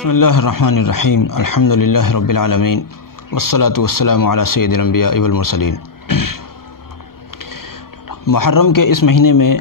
بسم اللہ الرحمن الرحیم الحمدللہ رب العالمین والصلاة والسلام علی سید الانبیاء والمرسلین۔ محرم کے اس مہینے میں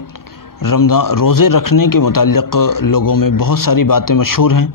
روزے رکھنے کے متعلق لوگوں میں بہت ساری باتیں مشہور ہیں۔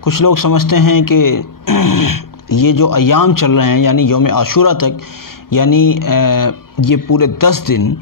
کچھ لوگ سمجھتے ہیں کہ یہ جو ایام چل رہے ہیں یعنی یوم عاشورہ تک، یعنی یہ پورے 10 دن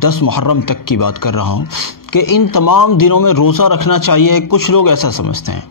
10 محرم تک کی بات کر رہا ہوں کہ ان تمام دنوں میں روزہ رکھنا چاہیے۔ کچھ لوگ ایسا سمجھتے ہیں،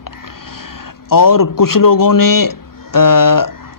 اور کچھ لوگوں نے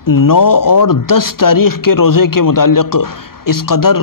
9 اور 10 تاریخ کے روزے کے متعلق اس قدر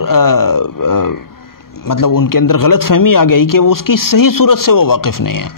مطلب ان کے اندر غلط فہمی آ گئی کہ وہ اس کی صحیح صورت سے وہ واقف نہیں ہیں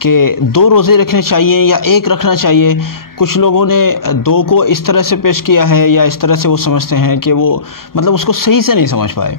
کہ 2 روزے رکھنے چاہیے یا 1 رکھنا چاہیے۔ کچھ لوگوں نے 2 کو اس طرح سے پیش کیا ہے یا اس طرح سے وہ سمجھتے ہیں کہ وہ مطلب اس کو صحیح سے نہیں سمجھ پائے۔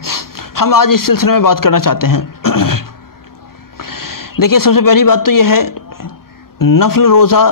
ہم آج اس سلسلے میں بات کرنا چاہتے ہیں۔ دیکھیے، سب سے پہلی بات تو یہ ہے، نفل روزہ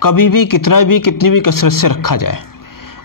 کبھی بھی کتنی بھی کثرت سے رکھا جائے،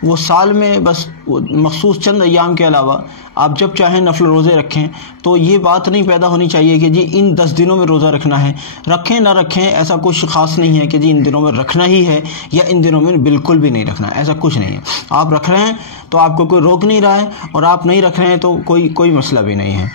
وہ سال میں بس مخصوص چند ایام کے علاوہ آپ جب چاہیں نفل روزے رکھیں، تو یہ بات نہیں پیدا ہونی چاہیے کہ جی ان 10 دنوں میں روزہ رکھنا ہے۔ رکھیں نہ رکھیں ایسا کچھ خاص نہیں ہے کہ جی ان دنوں میں رکھنا ہی ہے یا ان دنوں میں بالکل بھی نہیں رکھنا ہے، ایسا کچھ نہیں ہے۔ آپ رکھ رہے ہیں تو آپ کو کوئی روک نہیں رہا ہے، اور آپ نہیں رکھ رہے ہیں تو کوئی مسئلہ بھی نہیں ہے۔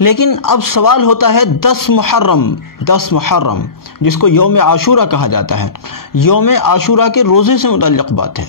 لیکن اب سوال ہوتا ہے 10 محرم جس کو یوم عاشورہ کہا جاتا ہے، یوم عاشورہ کے روزے سے متعلق بات ہے۔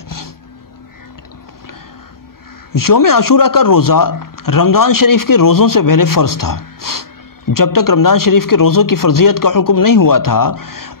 یوم عاشورہ کا روزہ رمضان شریف کے روزوں سے پہلے فرض تھا۔ جب تک رمضان شریف کے روزوں کی فرضیت کا حکم نہیں ہوا تھا،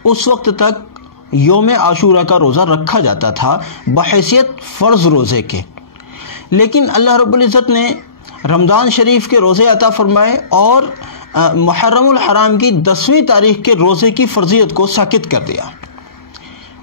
اس وقت تک یوم عاشورہ کا روزہ رکھا جاتا تھا بحیثیت فرض روزے کے۔ لیکن اللہ رب العزت نے رمضان شریف کے روزے عطا فرمائے اور محرم الحرام کی 10ویں تاریخ کے روزے کی فرضیت کو ساقط کر دیا۔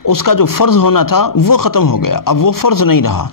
اس کا جو فرض ہونا تھا وہ ختم ہو گیا، اب وہ فرض نہیں رہا،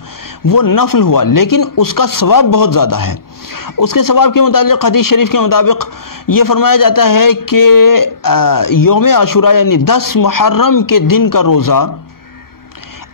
وہ نفل ہوا، لیکن اس کا ثواب بہت زیادہ ہے۔ اس کے ثواب کے متعلق حدیث شریف کے مطابق یہ فرمایا جاتا ہے کہ یوم عاشورہ یعنی 10 محرم کے دن کا روزہ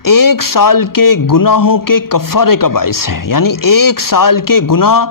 1 سال کے گناہوں کے کفارے کا باعث ہے، یعنی 1 سال کے گناہ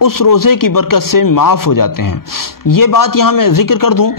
اس روزے کی برکت سے معاف ہو جاتے ہیں۔ یہ بات یہاں میں ذکر کر دوں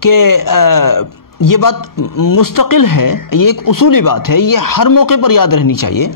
کہ یہ بات مستقل ہے، یہ ایک اصولی بات ہے، یہ ہر موقع پر یاد رہنی چاہیے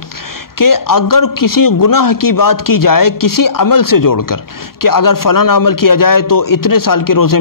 کہ اگر کسی گناہ کی بات کی جائے کسی عمل سے جوڑ کر کہ اگر فلانا عمل کیا جائے تو اتنے سال کے روزے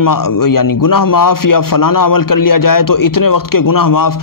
یعنی گناہ معاف، یا فلانا عمل کر لیا جائے تو اتنے وقت کے گناہ معاف،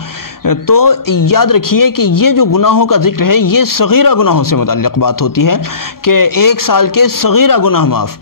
تو یاد رکھیے کہ یہ جو گناہوں کا ذکر ہے یہ صغیرہ گناہوں سے متعلق بات ہوتی ہے کہ 1 سال کے صغیرہ گناہ معاف۔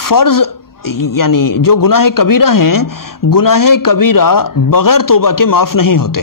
فرض یعنی جو گناہ کبیرہ ہیں، گناہ کبیرہ بغیر توبہ کے معاف نہیں ہوتے۔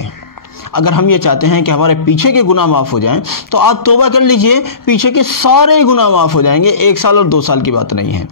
اگر ہم یہ چاہتے ہیں کہ ہمارے پیچھے کے گناہ معاف ہو جائیں تو آپ توبہ کر لیجئے، پیچھے کے سارے گناہ معاف ہو جائیں گے۔ 1 سال اور 2 سال کی بات نہیں ہے،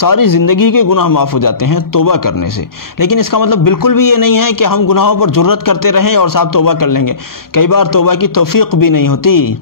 ساری زندگی کے گناہ معاف ہو جاتے ہیں توبہ کرنے سے۔ لیکن اس کا مطلب بالکل بھی یہ نہیں ہے کہ ہم گناہوں پر جرت کرتے رہیں اور صاحب توبہ کر لیں گے، کئی بار توبہ کی توفیق بھی نہیں ہوتی۔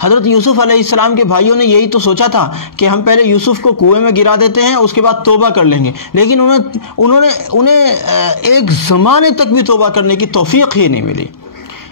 حضرت یوسف علیہ السلام کے بھائیوں نے یہی تو سوچا تھا کہ ہم پہلے یوسف کو کنویں میں گرا دیتے ہیں، اس کے بعد توبہ کر لیں گے، لیکن انہیں ایک زمانے تک بھی توبہ کرنے کی توفیق ہی نہیں ملی۔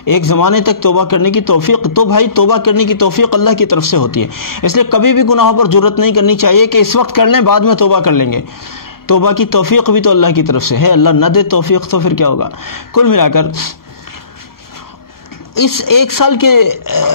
ایک زمانے تک توبہ کرنے کی توفیق، تو بھائی توبہ کرنے کی توفیق اللہ کی طرف سے ہوتی ہے، اس لیے کبھی بھی گناہوں پر جرت نہیں کرنی چاہیے کہ اس وقت کر لیں بعد میں توبہ کر لیں گے۔ توبہ کی توفیق بھی تو اللہ کی طرف سے ہے، اللہ نہ دے توفیق تو پھر کیا ہوگا۔ کل ملا کر اس 1 سال کے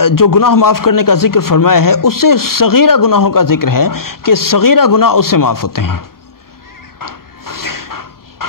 جو گناہ معاف کرنے کا ذکر فرمایا ہے، اس سے صغیرہ گناہوں کا ذکر ہے کہ صغیرہ گناہ اس سے معاف ہوتے ہیں۔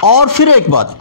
اور پھر ایک بات،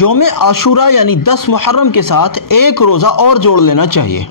یوم عاشورہ یعنی 10 محرم کے ساتھ 1 روزہ اور جوڑ لینا چاہیے،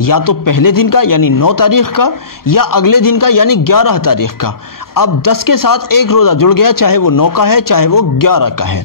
یا تو پہلے دن کا یعنی 9 تاریخ کا، یا اگلے دن کا یعنی 11 تاریخ کا۔ اب 10 کے ساتھ 1 روزہ جڑ گیا، چاہے وہ 9 کا ہے چاہے وہ 11 کا ہے،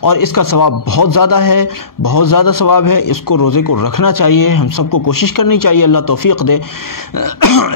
اور اس کا ثواب بہت زیادہ ہے، بہت زیادہ ثواب ہے۔ اس کو روزے کو رکھنا چاہیے، ہم سب کو کوشش کرنی چاہیے، اللہ توفیق دے۔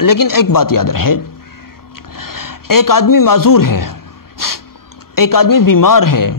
لیکن ایک بات یاد رہے، ایک آدمی معذور ہے، ایک آدمی بیمار ہے،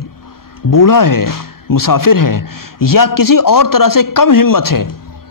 بوڑھا ہے، مسافر ہے، یا کسی اور طرح سے کم ہمت ہے،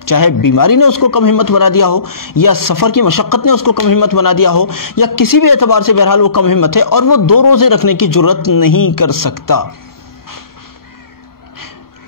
چاہے بیماری نے اس کو کم ہمت بنا دیا ہو، یا سفر کی مشقت نے اس کو کم ہمت بنا دیا ہو، یا کسی بھی اعتبار سے بہرحال وہ کم ہمت ہے اور وہ 2 روزے رکھنے کی جرت نہیں کر سکتا۔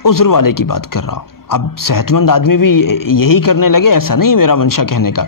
عذر والے کی بات کر رہا ہوں۔ اب صحت مند آدمی بھی یہی کرنے لگے ایسا نہیں میرا منشا کہنے کا،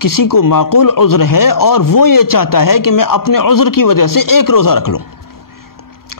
کسی کو معقول عذر ہے اور وہ یہ چاہتا ہے کہ میں اپنے عذر کی وجہ سے ایک روزہ رکھ لوں،